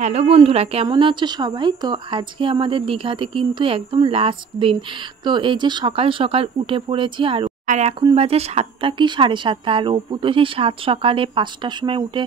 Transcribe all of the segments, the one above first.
Hello বন্ধুরা, কেমন আছো সবাই? তো আজকে আমাদের দীঘাতে কিন্তু একদম লাস্ট দিন। তো এই যে সকাল সকাল উঠে পড়েছি আর এখন বাজে 7টা কি 7:30। আর অপু তো সেই সকালে 5টার সময় উঠে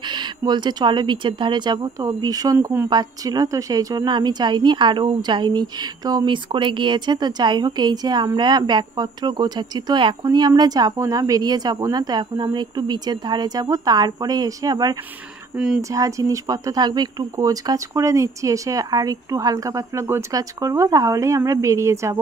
বলছে চলো বিচের ধারে যাব। তো ভীষণ ঘুম পাচ্ছিল, তো সেই জন্য আমি যাইনি আর ও যায়নি, তো মিস করে গিয়েছে। তো যাই হোক, এই যে আমরা ব্যাগপত্র গোছাচ্ছি, তো এখনই আমরা যাব না, বেরিয়ে যাব না। তো এখন আমরা একটু বিচের ধারে যাব, তারপরে এসে আবার যা জিনিসপত্র থাকবে একটু গোছগাছ করে নিচ্ছি, এসে আর একটু হালকা পাতলা গোছগাছ করব, তাহলেই আমরা বেরিয়ে যাব।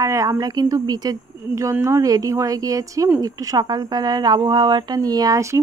আর আমরা কিন্তু বিচের জন্য রেডি হয়ে গিয়েছি। একটু সকালবেলার আবহাওয়াটা নিয়ে আসি,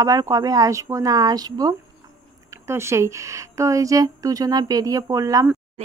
আবার কবে আসবো না আসবো। তো এই যে দুজনা বেরিয়ে পড়লাম।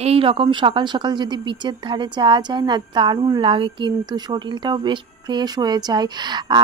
এই রকম সকাল সকাল যদি বিচের ধারে যাওয়া যায় না, দারুণ লাগে, কিন্তু শরীরটাও বেশ ফ্রেশ হয়ে যায়।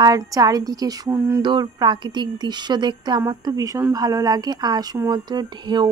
আর চারিদিকে সুন্দর প্রাকৃতিক দৃশ্য দেখতে আমার তো ভীষণ ভালো লাগে। আর সমুদ্রের ঢেউ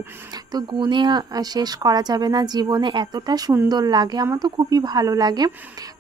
তো গুণে শেষ করা যাবে না, জীবনে এতটা সুন্দর লাগে, আমার তো খুবই ভালো লাগে।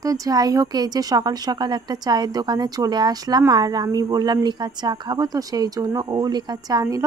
তো যাই হোক, এই যে সকাল সকাল একটা চায়ের দোকানে চলে আসলাম, আর আমি বললাম লিকার চা খাবো, তো সেই জন্য ও লিকার চা নিল।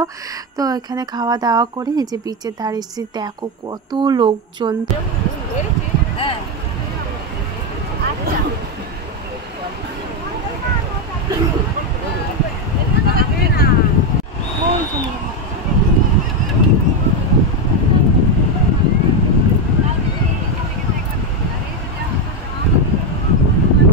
তো এখানে খাওয়া দাওয়া করে এই যে বিচের ধারে এসেছি, দেখো কত লোকজন।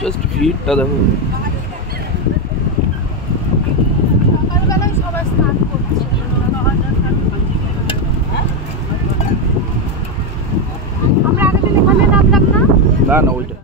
জাস্ট ভিড়টা দেখো। না না ওইটা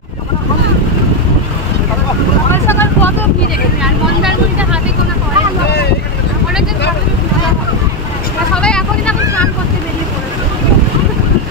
সকাল কত ভিড় এখানে, আর মন্দারমণিতে হাতে গোনা করে অনেকজন সবাই এখনই এখন স্নান করতে বেরিয়ে পড়েছে,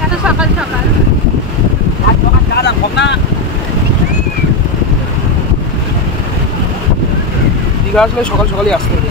এত সকাল সকাল। দীঘা আসলে সকাল সকালই আসতে হবে।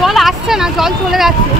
জল আসছে না, জল চলে যাচ্ছে।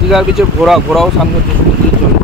দীঘার বিচে ঘোরাও সামনে সমুদ্রের জলে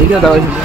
এইখানে দাঁড়াইছিল।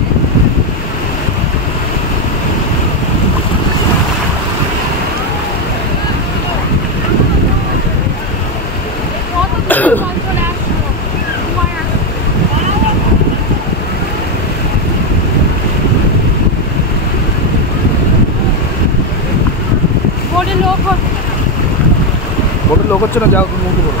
বোটের লোক হচ্ছে না, যাও মুখে বলো।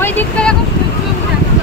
ওই দিকটা এখন সূর্য উঠে আসছে।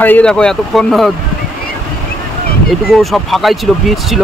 আর এই দেখো এতক্ষণ এটুকু সব ফাঁকাই ছিল, বিচ ছিল,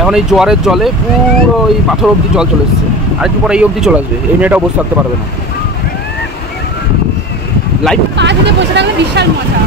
এখন এই জোয়ারের জলে পুরো এই পাথর অবধি জল চলে এসছে। আর একটু পরে এই অবধি চলে আসবে, এই মেয়েটাও বসে থাকতে পারবে না। লাইভ পাশে বসে থাকলে বিশাল মজা।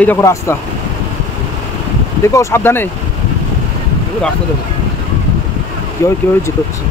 এই দেখো রাস্তা, দেখো সাবধানে, রাস্তা দেখো কীভাবে যেতে হচ্ছে।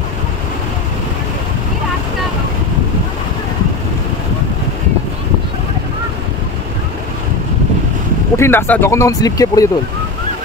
কঠিন রাস্তা, যখন তখন স্লিপ খেয়ে পড়ে যেতে হবে।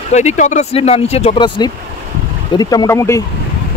তো এদিকটা অতটা স্লিপ না, নিচে যতটা স্লিপ, এদিকটা মোটামুটি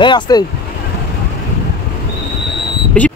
এই আসতে বেশি।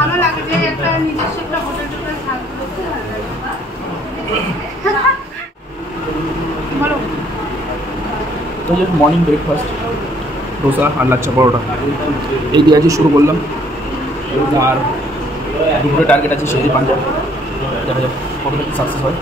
ভালো লাগে যে একটা নিজস্ব একটা হোটেল টোটেল থাকবে, বলো। মর্নিং ব্রেকফাস্ট ডোসা আর লাচ্চা পরোটা এই দিয়ে আজকে শুরু করলাম। আর দুপুরে টার্গেট আছে শেরি পাঞ্জাব, দেখা যাক কতটা কি সাকসেস হয়।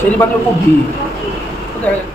শেরি পাঞ্জাব খুব ভিড়, দেখা যাক।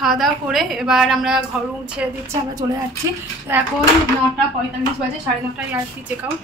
খাওয়া দাওয়া করে এবার আমরা ঘরও ছেড়ে দিচ্ছি, আমরা চলে যাচ্ছি। তো এখন 9:45 বাজে, 9:30টায় আর কি চেক আউট,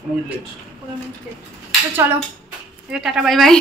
15 মিনিট লেট। তো চলো টাটা বাই বাই।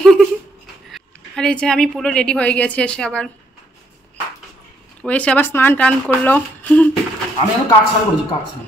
আর এই যে আমি পুরো রেডি হয়ে গেছি, এসে আবার ও এসে আবার স্নান টান করলো। আমি এখন কাজ স্নান করেছি, কাজ স্নান।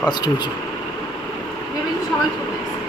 ফার্স্ট হয়েছে। সবাই চলে এসেছে।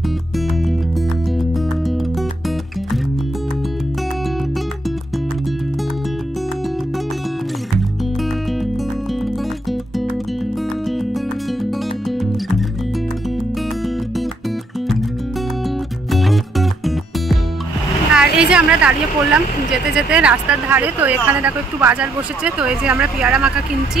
এই যে আমরা দাঁড়িয়ে পড়লাম যেতে যেতে রাস্তার ধারে। তো এখানে দেখো একটু বাজার বসেছে, তো এই যে আমরা পেয়ারা মাখা কিনছি।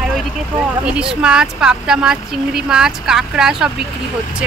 আর ওইদিকে তো ইলিশ মাছ, পাবদা মাছ, চিংড়ি মাছ, কাঁকড়া সব বিক্রি হচ্ছে।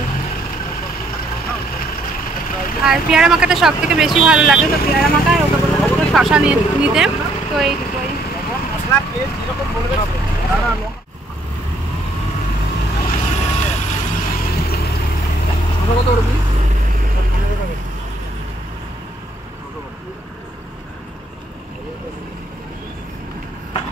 আর পেয়ারা মাখাটা সব থেকে বেশি ভালো লাগে, তো পেয়ারা মাখা ওকে বলবো শশা নিতে। তো এই দুটোই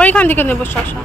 ওইখান থেকে নেবো শশা।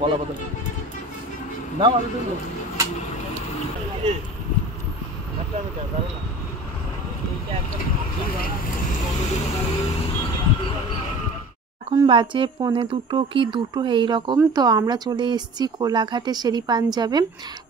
বলা কথা না, আমি তো এখন বাজে 1:45 কি 2 এইরকম। তো আমরা চলে এসেছি কোলাঘাটে শেরি পাঞ্জাবে।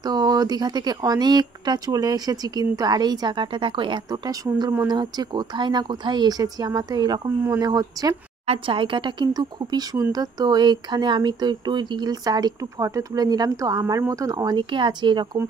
তো দীঘা থেকে অনেকটা চলে এসেছি কিন্তু। আর এই জায়গাটা দেখো এতটা সুন্দর মনে হচ্ছে কোথায় না কোথায় এসেছি, আমার তো এরকম মনে হচ্ছে। আর জায়গাটা কিন্তু খুবই সুন্দর। তো এখানে আমি তো একটু রিলস আর একটু ফটো তুলে নিলাম। তো আমার মতন অনেকে আছে এরকম,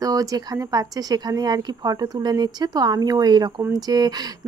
তো যেখানে পাচ্ছে সেখানে আর কি ফটো তুলে নিচ্ছে। তো আমিও এইরকম যে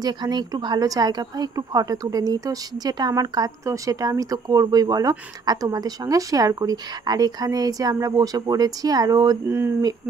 যেখানে একটু ভালো জায়গা পাই একটু ফটো তুলে নিই। তো যেটা আমার কাজ, তো সেটা আমি তো করবই বলো, আর তোমাদের সঙ্গে শেয়ার করি। আর এখানে এই যে আমরা বসে পড়েছি, আরও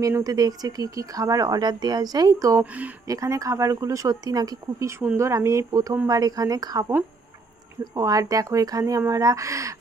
মেনুতে দেখছে কি কি খাবার অর্ডার দেওয়া যায়। তো এখানে খাবারগুলো সত্যি নাকি খুবই সুন্দর, আমি এই প্রথমবার এখানে খাবো। ও আর দেখো এখানে আমরা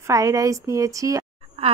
ফ্রাইড রাইস নিয়েছি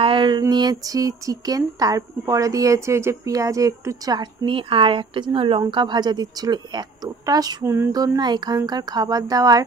আর নিয়েছি চিকেন, তারপরে দিয়েছে ওই যে পেঁয়াজে একটু চাটনি আর একটা যেন লঙ্কা ভাজা দিচ্ছিল। এতটা সুন্দর না এখানকার খাবার দাবার,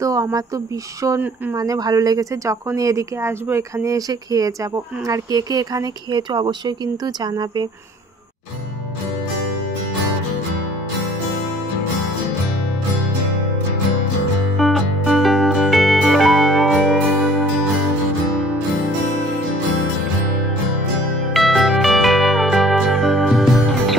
তো আমার তো ভীষণ মানে ভালো লেগেছে। যখন এদিকে আসবো এখানে এসে খেয়ে যাব। আর কে কে এখানে খেয়েছো অবশ্যই কিন্তু জানাবে।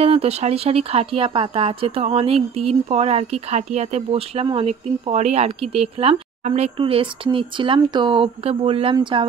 জানো তো সারি সারি খাটিয়া পাতা আছে। তো অনেক দিন পর আর কি খাটিয়াতে বসলাম, অনেক দিন পরে আর কি দেখলাম। আমরা একটু রেস্ট নিচ্ছিলাম, তো ওকে বললাম যাও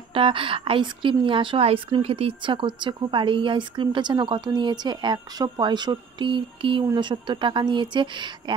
একটা আইসক্রিম নিয়ে আসো, আইসক্রিম খেতে ইচ্ছা করছে খুব। আর এই আইসক্রিমটা যেন কত নিয়েছে, 165 কি 69 টাকা নিয়েছে।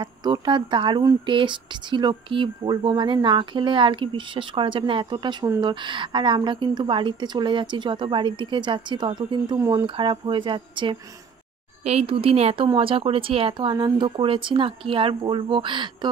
এতটা দারুণ টেস্ট ছিল কি বলবো, মানে না খেলে আর কি বিশ্বাস করা যাবে না, এতটা সুন্দর। আর আমরা কিন্তু বাড়িতে চলে যাচ্ছি, যত বাড়ির দিকে যাচ্ছি তত কিন্তু মন খারাপ হয়ে যাচ্ছে। এই দুদিন এত মজা করেছি, এত আনন্দ করেছি না, কি আর বলবো। তো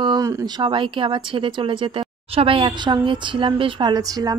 সবাইকে আবার ছেড়ে চলে যেতে, সবাই একসঙ্গে ছিলাম, বেশ ভালো ছিলাম।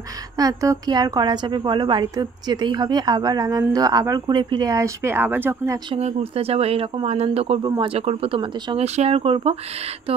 তো কি আর করা যাবে বলো, বাড়িতে যেতেই হবে। আবার আনন্দ আবার ঘুরে ফিরে আসবে, আবার যখন একসঙ্গে ঘুরতে যাব এরকম আনন্দ করব, মজা করব, তোমাদের সঙ্গে শেয়ার করব। তো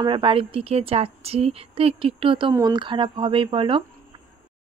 আমরা বাড়ির দিকে যাচ্ছি, তো একটু একটু তো মন খারাপ হবেই বলো।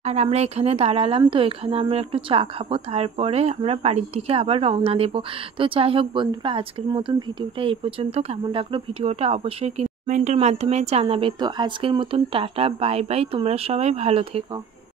আর আমরা এখানে দাঁড়ালাম, তো এখানে আমরা একটু চা খাবো, তারপরে আমরা বাড়ির দিকে আবার রওনা দেব। তো যাই হোক বন্ধুরা, আজকের মতন ভিডিওটা এই পর্যন্ত। কেমন লাগলো ভিডিওটা অবশ্যই কমেন্টের মাধ্যমে জানাবে। তো আজকের মতন টাটা, বাই বাই, তোমরা সবাই ভালো থেকো।